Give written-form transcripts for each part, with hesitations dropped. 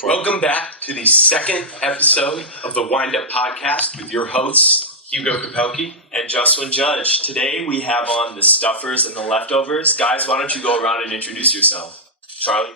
Welcome back to the second episode of the Wind Up Podcast with your hosts, Hugo Kapelke and Justin Judge. Today we have on the Stuffers and the Leftovers. Guys, why don't you go around and introduce yourself? Charlie?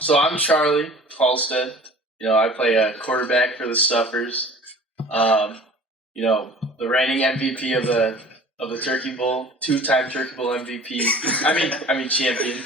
So I'm Charlie Halstead. I play a quarterback for the Stuffers. The reigning MVP of the Turkey Bowl, 2-time Turkey Bowl MVP. I mean champion,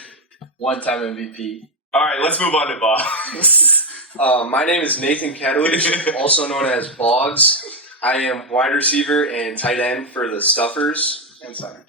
1-time MVP. All right, let's move on to Boggs. My name is Nathan Kadowich, also known as Boggs. I am wide receiver and tight end for the Stuffers. And center,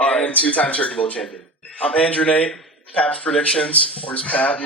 And 2-time Turkey Bowl champion. I'm Andrew Nate, Pap's Predictions, or just Pap,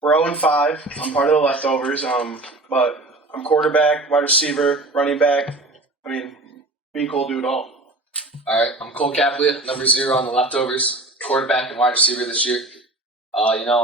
we're 0-5. I'm part of the Leftovers, but I'm quarterback, wide receiver, running back. Me and Cole do it all. Alright, I'm Cole Capliot, number 0 on the Leftovers. Quarterback and wide receiver this year.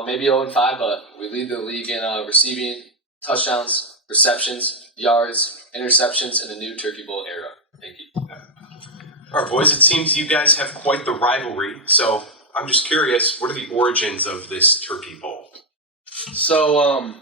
Maybe 0-5, but we lead the league in receiving, touchdowns, receptions, yards, interceptions in the new Turkey Bowl era. Thank you. All right, boys, it seems you guys have quite the rivalry, so I'm just curious, what are the origins of this Turkey Bowl? So,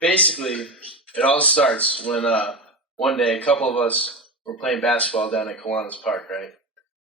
basically, it all starts when one day a couple of us were playing basketball down at Kiwanis Park, right?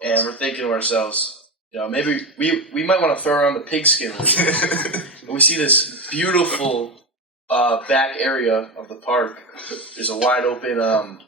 And we're thinking to ourselves, maybe we might want to throw around the pigskin. And we see this beautiful back area of the park. There's a wide open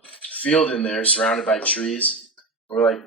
field in there surrounded by trees. We're like,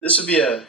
this would be an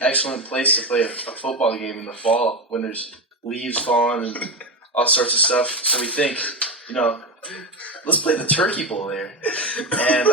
excellent place to play a football game in the fall when there's leaves falling and all sorts of stuff. So we think, let's play the Turkey Bowl there. And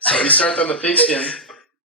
so we start on the pigskin,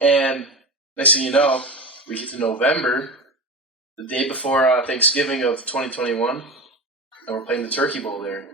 and next thing you know, we get to November, the day before Thanksgiving of 2021, and we're playing the Turkey Bowl there.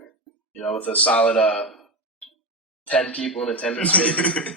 With a solid 10 people in attendance, maybe.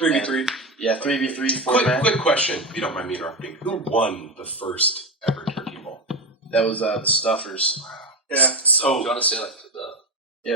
3v3. Yeah, 3v3 format. Quick question, if you don't mind me interrupting. Who won the first ever Turkey Bowl? That was the Stuffers. Yeah. So, do you want to say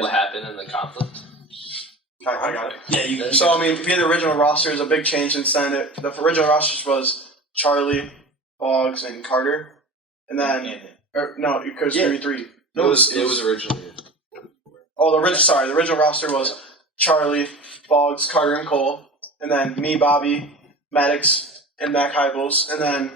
what happened in the conflict? I got it. Yeah, you So, if you had the original roster, there's a big change since then. The original roster was Charlie, Boggs, and Carter. And then, because 3v3. No, it was originally. Oh, the original roster was Charlie, Boggs, Carter, and Cole. And then me, Bobby, Maddox, and Mac Hybels. And then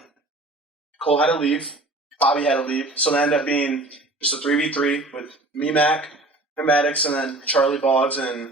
Cole had to leave. Bobby had to leave. So it ended up being just a 3v3 with me, Mac, and Maddox, and then Charlie, Boggs, and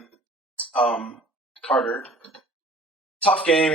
Carter. Tough game,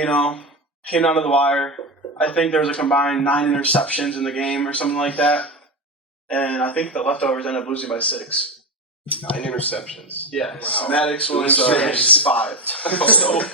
Came down to the wire. I think there was a combined 9 interceptions in the game or something like that. And I think the Leftovers ended up losing by 6. 9 interceptions. Yeah. Wow. Maddox was 5.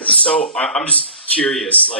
So I'm just curious,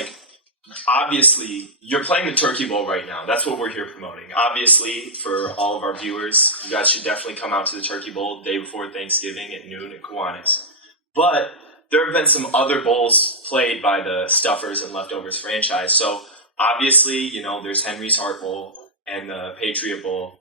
obviously, you're playing the Turkey Bowl right now. That's what we're here promoting. Obviously, for all of our viewers, you guys should definitely come out to the Turkey Bowl the day before Thanksgiving at noon at Kiwanis. But there have been some other bowls played by the Stuffers and Leftovers franchise. So, obviously, there's Henry's Heart Bowl and the Patriot Bowl.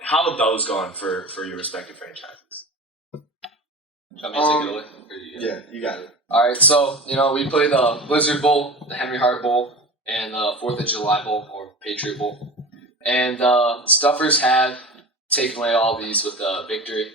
How have those gone for your respective franchises? Want me to take it away? Yeah, you got it. Alright, so, we played the Blizzard Bowl, the Henry Hart Bowl, and the 4th of July Bowl, or Patriot Bowl. And Stuffers have taken away all these with victory.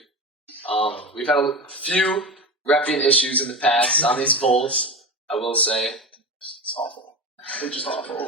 We've had a few repping issues in the past on these bowls, I will say. It's awful. It's just awful.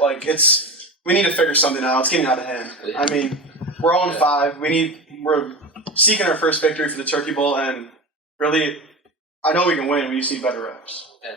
We need to figure something out. It's getting out of hand. We're 0-5. We're seeking our first victory for the Turkey Bowl, and really, I know we can win. We just need better reps. Yeah.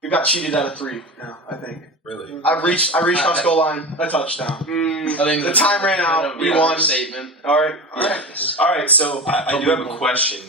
We got cheated out of 3 now, I think. Really? I reached off goal line, a touchdown. I think The time ran out. We won. Statement. All right. All right, so I do have a question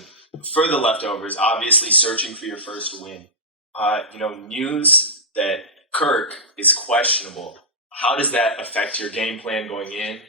for the Leftovers. Obviously, searching for your first win. News that Kirk is questionable. How does that affect your game plan going in?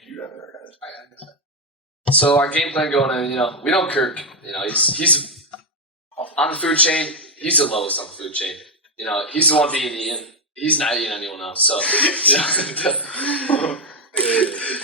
So our game plan going in, we know Kirk. He's on the food chain. He's the lowest on the food chain. He's the one being eaten. He's not eating anyone else. So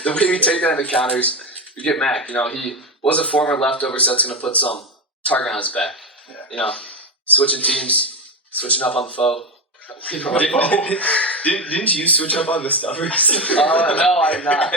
the way we take that into counters, we get Mac. He was a former Leftover, so that's going to put some target on his back. Yeah. Switching teams, switching up on the foe. We don't vote. Didn't you switch up on the Stuffers? No, I'm not.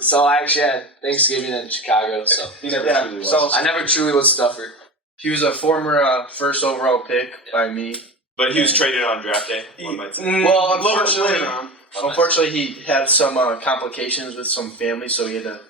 So I actually had Thanksgiving in Chicago, so He never Yeah, truly was. so I never truly was stuffer. He was a former first overall pick by me. But he was traded on draft day, one might say. Well, a little bit unfortunately- later on. Unfortunately, he had some complications with some family, so he had to,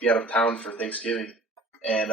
be out of town for Thanksgiving, and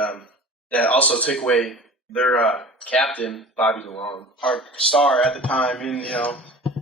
that also took away their captain, Bobby DeLong. Our star at the time, and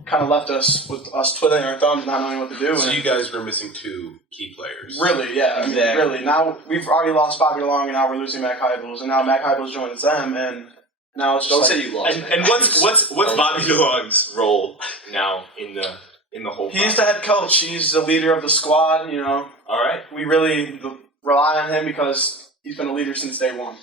kind of left us with us twiddling our thumbs, not knowing what to do. So and you guys were missing 2 key players. really, yeah, I mean, Exactly. really. Now we've already lost Bobby DeLong, and now we're losing Mac Hybels, and now Mac Hybels joins them, and now it's just Don't like, say you lost. And what's Bobby DeLong's role now in the whole? he's the head coach. He's the leader of the squad. All right. We really rely on him because he's been a leader since day one.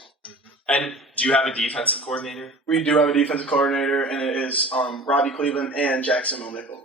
And do you have a defensive coordinator? We do have a defensive coordinator, and it is Robbie Cleveland and Jackson Milnickel.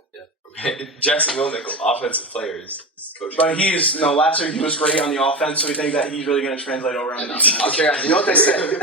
Jackson Milnickel, offensive player, is coaching. But last year he was great on the offense, so we think that he's really going to translate over on the defense. I'll carry on. You know what they say?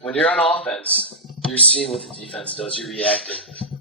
When you're on offense, you're seeing what the defense does. You're reacting.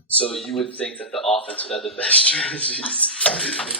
So you would think that the offense would have the best strategies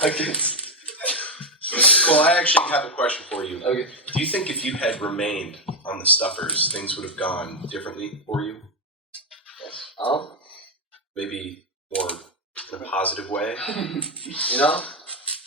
against. Well, I actually have a question for you. Okay. Do you think if you had remained on the Stuffers, things would have gone differently for you? Maybe more in a positive way?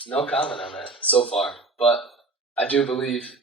No comment on that so far. But I do believe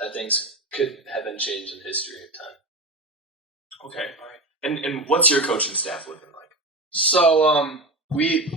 that things could have been changed in history of time. Okay. All right. And what's your coaching staff looking like? So we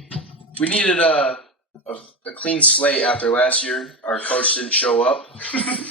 needed a clean slate after last year. Our coach didn't show up.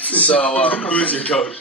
So Who's your coach?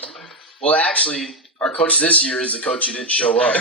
well, actually, our coach this year is the coach who didn't show up.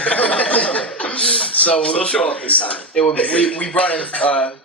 So Still show up this time. we brought in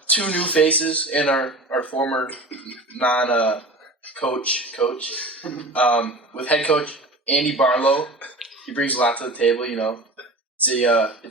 2 new faces and our former non coach with head coach Andy Barlow. He brings a lot to the table. It's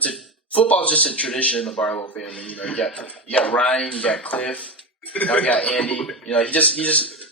a football's just a tradition in the Barlow family. You got Ryan, you got Cliff, now we got Andy.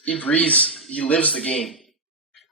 He breathes, he lives the game.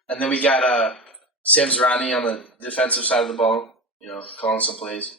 And then we got Sam Zerani on the defensive side of the ball. Calling some plays.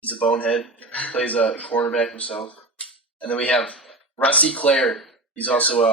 He's a bonehead. Plays a cornerback himself. And then we have Rusty Clare. He's also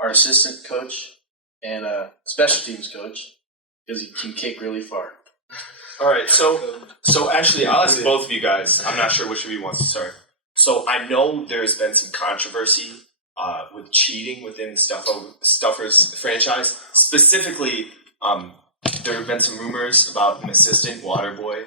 our assistant coach and special teams coach because he can kick really far. All right, so actually, I'll ask both of you guys. I'm not sure which of you wants to start. So I know there's been some controversy with cheating within the Stuffers franchise. Specifically, there have been some rumors about an assistant water boy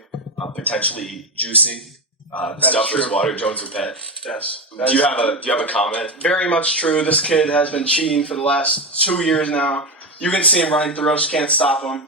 potentially juicing the That's Stuffers true. water, Jones or Pet. Yes. Do you have a comment? Very much true. This kid has been cheating for the last 2 years now. You can see him running through us. Can't stop him.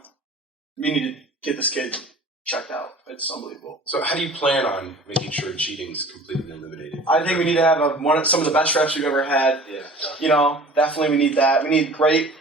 We need to get this kid checked out. It's unbelievable. So how do you plan on making sure cheating's completely eliminated? I think we need to have some of the best refs we've ever had. Yeah. Definitely we need that. We need great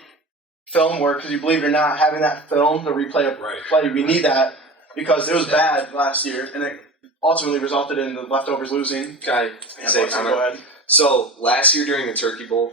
film work because you believe it or not, having that film to replay a Right. play, we need that because it was bad last year and it ultimately resulted in the leftovers losing. Can I Yeah, say a Buxton, comment? go ahead. So last year during the Turkey Bowl,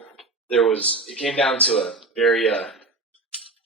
it came down to a very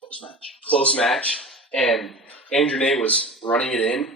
Close match. close match, and Andrew Nate was running it in,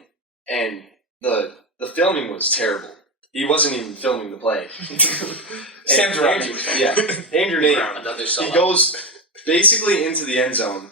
and the filming was terrible. He wasn't even filming the play. Sam's And right. Andrew Nate, Another he sellout. goes basically into the end zone,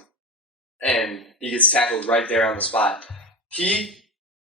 and he gets tackled right there on the spot.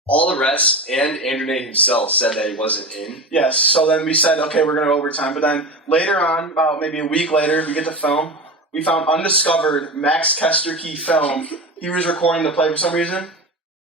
All the refs and Andrew Nate himself said that he wasn't in. Yes, so then we said, okay, we're going to overtime. But then later on, about maybe a week later, we get the film. We found undiscovered Max Kesterke film. He was recording the play for some reason,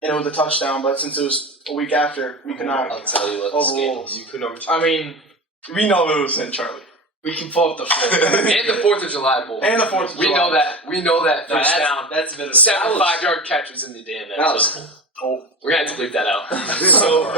and it was a touchdown. But since it was a week after, we could I'll not. tell you what the Overruled. scandals. You couldn't overturn. I mean, We know it was in Charlie. we can pull up the film. And the 4th of July Bowl. And the 4th of We July. know that. We know that first down. That's a bit of 75-yard catch was in the damn That end was- zone. We're going to have to bleep that out. So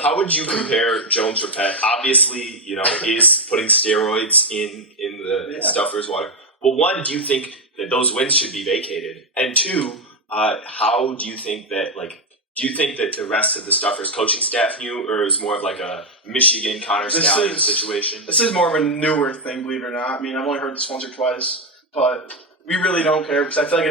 how would you compare Jones or Pet? Obviously, is putting steroids in the Yeah. Stuffers water. Well, one, do you think that those wins should be vacated? And two, how do you think that the rest of the Stuffers coaching staff knew, or it was more of like a Michigan Connor This Stallion is- situation? This is more of a newer thing, believe it or not. I mean, I've only heard this once or twice, but we really don't care because I feel like it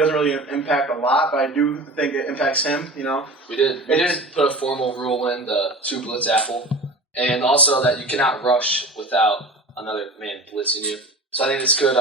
doesn't really impact a lot, but I do think it impacts him. You know. We did put a formal rule in, the 2 blitz apple, and also that you cannot rush without another man blitzing you. So I think this could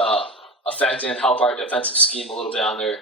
affect and help our defensive scheme a little bit on their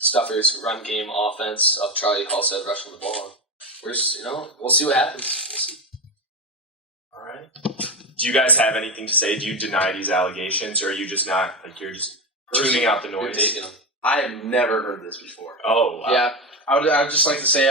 Stuffers run game offense of Charlie Halstead rushing the ball. We'll see what happens. We'll see. All right. Do you guys have anything to say? Do you deny these allegations, or are you just not, like, you're just tuning out the You're noise? taking them. I have never heard this before. Oh, wow. Yeah, I would just like to say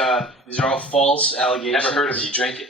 these are all false allegations. Never heard of it. You drank it.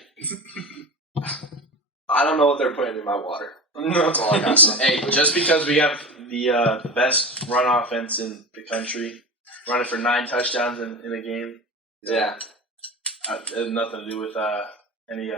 I don't know what they're putting in my water. That's all I got to say. Hey, just because we have the best run offense in the country, running for 9 touchdowns in a game, Yeah. it has nothing to do with any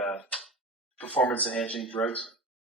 performance-enhancing drugs.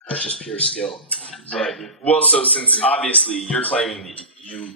That's just pure skill. Exactly. Well, so since obviously you're claiming that you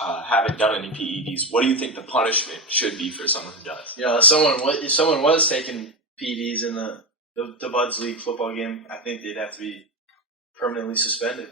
haven't done any PEDs, what do you think the punishment should be for someone who does? You know, if someone was taking PEDs in the Buds League football game, I think they'd have to be permanently suspended.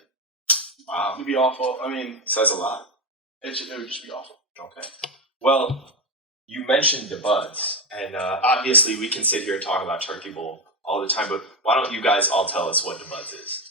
Wow. It'd be awful. I mean, Says a lot. it would just be awful. Okay. Well, you mentioned the Buds, and obviously we can sit here and talk about Turkey Bowl all the time, but why don't you guys all tell us what the Buds is?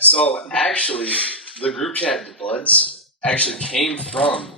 So actually, the group chat, the Buds, actually came from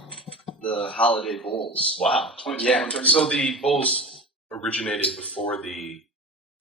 the Holiday Bowls. Wow. 2021 Turkey. So the Bulls originated before the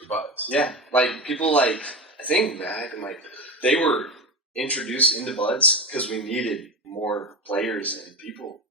Buds. Yeah, like people like I think Mac and like they were introduced into Buds because we needed more players and people.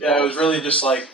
Yeah, it was really just like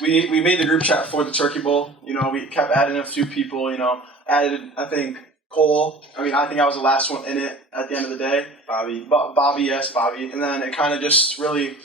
we made the group chat for the Turkey Bowl. You know, we kept adding a few people. You know, added I think Cole. I mean, I think I was the last one in it at the end of the day. Bobby, yes, Bobby, and then it kind of just really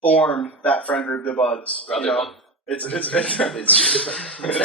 formed that friend group, the Buds. You know, it's a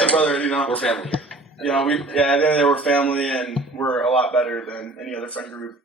brother. You know, We're family here. you know they were family and we're a lot better than any other friend group.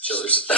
Chillers. The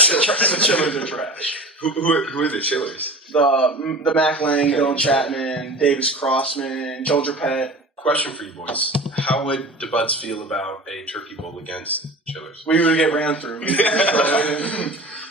Chillers are trash. Who are the Chillers? The Mac Lang, Dylan Chapman, Davis Crossman, Joe Drapette. Question for you boys: how would the Buds feel about a Turkey Bowl against Chillers? We would get ran through.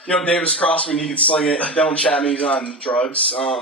You know, Davis Crossman, he could sling it. Dylan Chapman, he's on drugs, or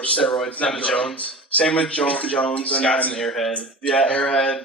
steroids. Same with Jones. Same with Jones. And Scott's an then, airhead. yeah, Airhead.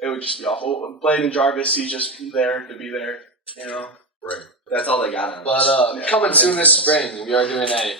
It would just be awful. Blade and Jarvis, he's just there to be there. You know. Right. That's all they got on But us. Yeah. coming soon this spring, we are doing a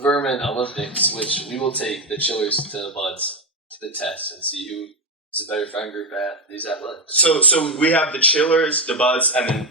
Vermin Olympics, which we will take the Chillers to the Buds to the test and see who is a better friend group at these athletics. So we have the Chillers, the Buds, and then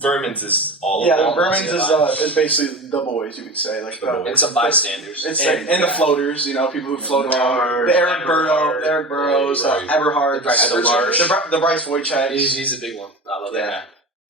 Vermin's is all Yeah, of the them. Vermin's is basically the boys, you could say. Like the, And some bystanders. It's and the floaters, you know, people who float around. The Eric Burrows, Right. Eberhard, The Bryce the Bryce Wojciech. He's a big one. I love that Yeah. guy.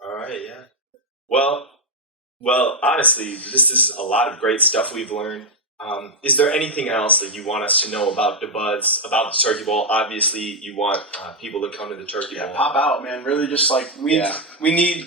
All right, yeah. Well, honestly, this is a lot of great stuff we've learned. Is there anything else that you want us to know about the Buds, about the Turkey Bowl? Obviously, you want people to come to the Turkey Bowl. Pop out, man. Really, just like we need.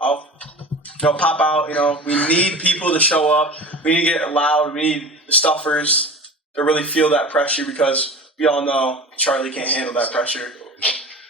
Pop out. You know, we need people to show up. We need to get loud. We need the Stuffers to really feel that pressure because we all know Charlie can't handle that pressure.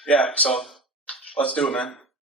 Yeah, so let's do it, man.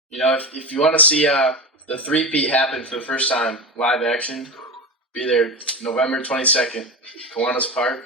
You know, if you want to see the three-peat happen for the first time, live action, be there November 22nd, Kiwanis Park,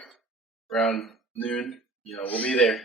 around noon. You know, we'll be there.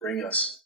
Bring us.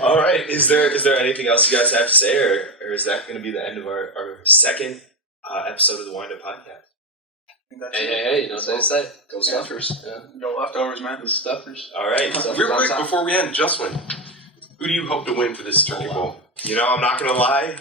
All right. Is there anything else you guys have to say, or is that going to be the end of our second episode of the Wind Up Podcast? Hey, you know what they say. Go Stuffers. Yeah. No leftovers, man. The Stuffers. All right. Real quick before we end, Justin, who do you hope to win for this Turkey Bowl? You know, I'm not going to lie.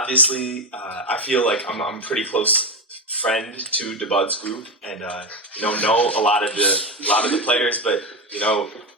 Obviously, I feel like I'm a pretty close friend to the Buds group, and know a lot of the players, but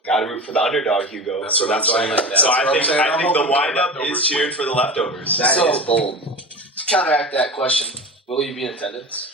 gotta root for the underdog, Hugo. That's so what I'm that's why. saying. So That's I what I'm think saying. I'm the hoping wind the up leftovers is cheering for the leftovers. That So- is bold. To counteract that question, will you be in attendance?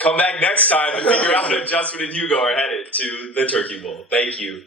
Come back next time to figure out if Justin and Hugo are headed to the Turkey Bowl. Thank you.